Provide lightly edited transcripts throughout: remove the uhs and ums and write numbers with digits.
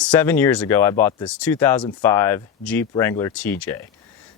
7 years ago, I bought this 2005 Jeep Wrangler TJ.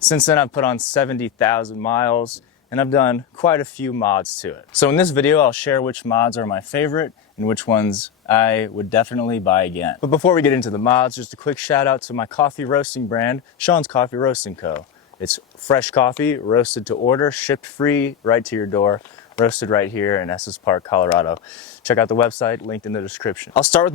Since then, I've put on 70,000 miles and I've done quite a few mods to it. So in this video, I'll share which mods are my favorite and which ones I would definitely buy again. But before we get into the mods, just a quick shout out to my coffee roasting brand, Sean's Coffee Roasting Co. It's fresh coffee, roasted to order, shipped free right to your door, roasted right here in Estes Park, Colorado. Check out the website, linked in the description. I'll start with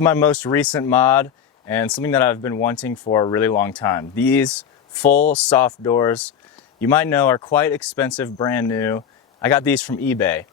my most recent mod and something that I've been wanting for a really long time. These full soft doors, you might know, are quite expensive, brand new. I got these from eBay,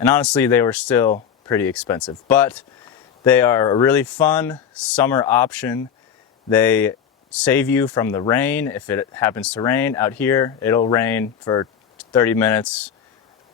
and honestly, they were still pretty expensive, but they are a really fun summer option. They save you from the rain. If it happens to rain out here, it'll rain for 30 minutes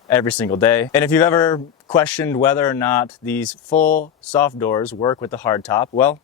every single day. And if you've ever questioned whether or not these full soft doors work with the hardtop, well,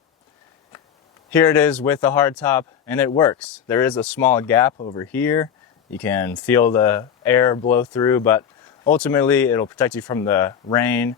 here it is with the hardtop, and it works. There is a small gap over here. You can feel the air blow through, but ultimately it'll protect you from the rain,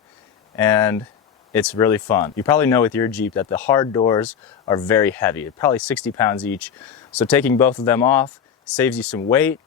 and it's really fun. You probably know with your Jeep that the hard doors are very heavy, probably 60 pounds each. So taking both of them off saves you some weight,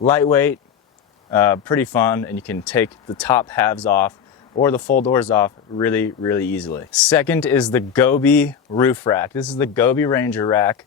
lightweight, pretty fun, and you can take the top halves off or the full doors off really, really easily. Second is the Gobi roof rack. This is the Gobi Ranger rack.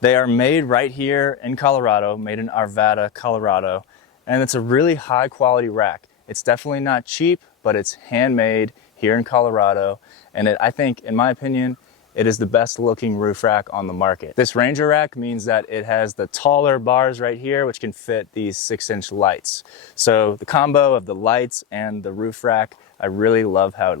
They are made right here in Colorado, made in Arvada, Colorado, and it's a really high quality rack. It's definitely not cheap, but it's handmade here in Colorado, and I think, in my opinion, it is the best looking roof rack on the market. This Ranger rack means that it has the taller bars right here, which can fit these 6-inch lights. So the combo of the lights and the roof rack, I really love how it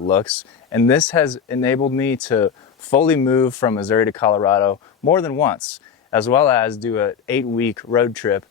looks. And this has enabled me to fully move from Missouri to Colorado more than once, as well as do an 8-week road trip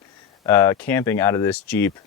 camping out of this Jeep.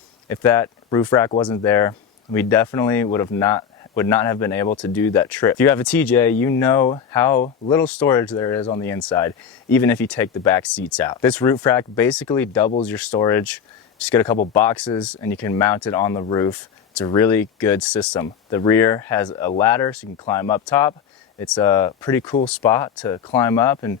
If that roof rack wasn't there, we definitely would not have been able to do that trip. If you have a TJ, you know how little storage there is on the inside, even if you take the back seats out. This roof rack basically doubles your storage. Just get a couple boxes and you can mount it on the roof. It's a really good system. The rear has a ladder so you can climb up top. It's a pretty cool spot to climb up and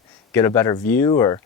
get a better view, or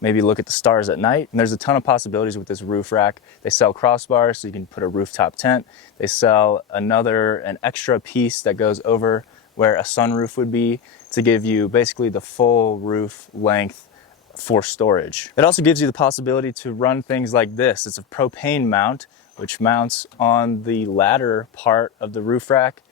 maybe look at the stars at night. And there's a ton of possibilities with this roof rack. They sell crossbars so you can put a rooftop tent. They sell an extra piece that goes over where a sunroof would be to give you basically the full roof length for storage. It also gives you the possibility to run things like this. It's a propane mount, which mounts on the ladder part of the roof rack.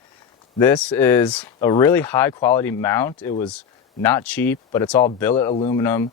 This is a really high quality mount. It was not cheap, but it's all billet aluminum,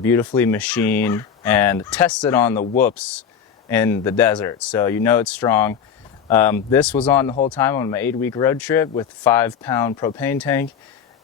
beautifully machined and tested on the whoops in the desert, so you know it's strong. This was on the whole time on my 8-week road trip with 5-pound propane tank.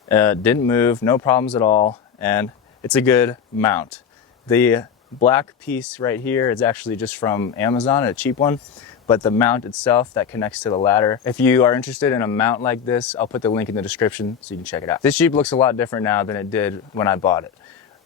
Didn't move, no problems at all, and it's a good mount. The black piece right here is actually just from Amazon, a cheap one, but the mount itself that connects to the ladder. If you are interested in a mount like this, I'll put the link in the description so you can check it out. This Jeep looks a lot different now than it did when I bought it.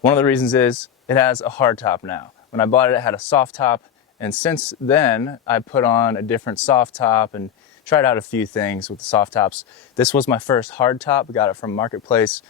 One of the reasons is it has a hard top now. When I bought it, it had a soft top, and since then I put on a different soft top and tried out a few things with the soft tops. This was my first hard top. I got it from Marketplace.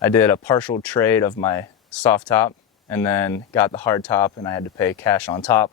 I did a partial trade of my soft top and then got the hard top, and I had to pay cash on top.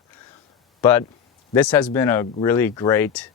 But this has been a really great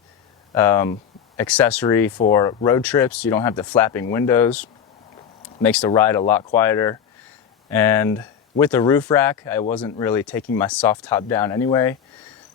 accessory for road trips. You don't have the flapping windows. Makes the ride a lot quieter. And with the roof rack, I wasn't really taking my soft top down anyway,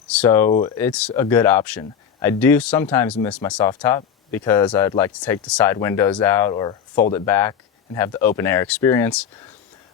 so it's a good option. I do sometimes miss my soft top because I'd like to take the side windows out or fold it back and have the open air experience.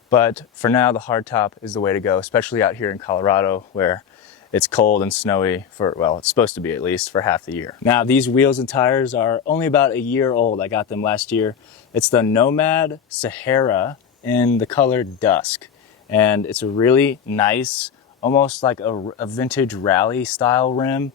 But for now, the hard top is the way to go, especially out here in Colorado where it's cold and snowy it's supposed to be at least, for half the year. Now, these wheels and tires are only about a year old. I got them last year. It's the Nomad Sahara in the color dusk, and it's a really nice, almost like a vintage rally style rim,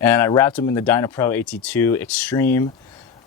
and I wrapped them in the Dynapro AT2 Extreme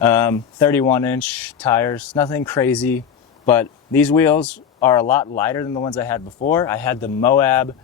31-inch tires. Nothing crazy, but these wheels are a lot lighter than the ones I had before. I had the Moab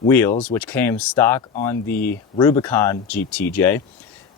wheels, which came stock on the Rubicon Jeep TJ.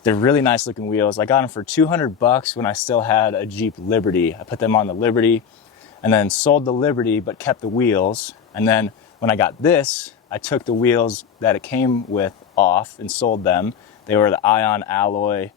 They're really nice looking wheels. I got them for $200 when I still had a Jeep Liberty. I put them on the Liberty. and then sold the Liberty but kept the wheels. And then when I got this, I took the wheels that it came with off and sold them. They were the Ion alloy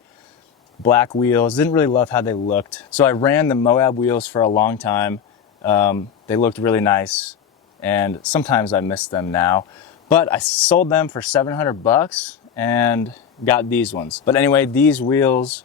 black wheels. Didn't really love how they looked, so I ran the Moab wheels for a long time. They looked really nice, and sometimes I miss them now, but I sold them for 700 bucks and got these ones. But anyway, these wheels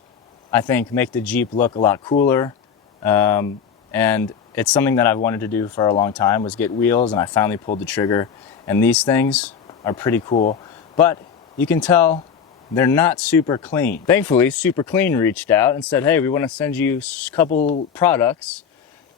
I think make the Jeep look a lot cooler, and it's something that I've wanted to do for a long time, was get wheels, and I finally pulled the trigger. And these things are pretty cool, but you can tell they're not super clean. Thankfully, Super Clean reached out and said, hey, we want to send you a couple products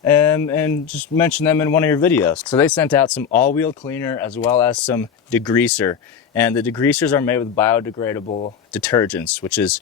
and just mention them in one of your videos. So they sent out some all-wheel cleaner as well as some degreaser. And the degreasers are made with biodegradable detergents, which is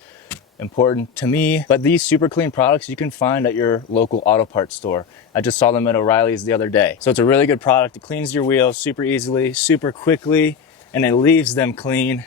important to me. But these Super Clean products you can find at your local auto parts store. I just saw them at O'Reilly's the other day. So it's a really good product. It cleans your wheels super easily, super quickly, and it leaves them clean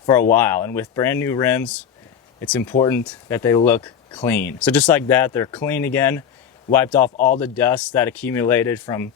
for a while. And with brand new rims, it's important that they look clean. So just like that, they're clean again, wiped off all the dust that accumulated from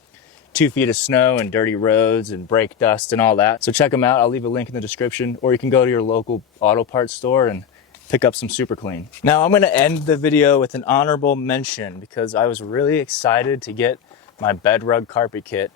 2 feet of snow and dirty roads and brake dust and all that. So check them out. I'll leave a link in the description, or you can go to your local auto parts store and pick up some Super Clean. Now I'm gonna end the video with an honorable mention because I was really excited to get my bed rug carpet kit.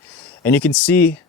And you can see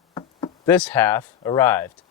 this half arrived.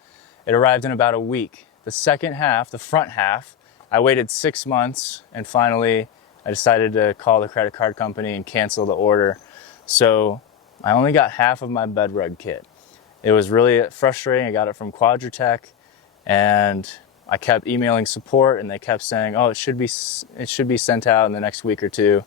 It arrived in about a week. The second half, the front half, I waited 6 months, and finally I decided to call the credit card company and cancel the order. So I only got half of my bed rug kit. It was really frustrating. I got it from Quadratech, and I kept emailing support, and they kept saying, oh, it should be sent out in the next week or two,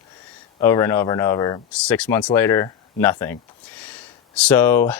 over and over and over. 6 months later, nothing. So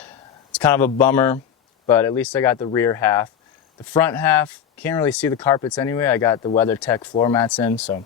it's kind of a bummer, but at least I got the rear half. The front half, can't really see the carpets anyway. I got the WeatherTech floor mats in, so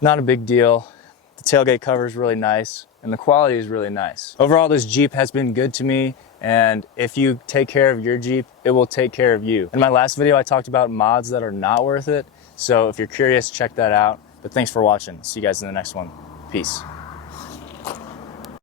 not a big deal. The tailgate cover is really nice, and the quality is really nice. Overall, this Jeep has been good to me, and if you take care of your Jeep, it will take care of you. In my last video, I talked about mods that are not worth it, so if you're curious, check that out. But thanks for watching. See you guys in the next one. Peace.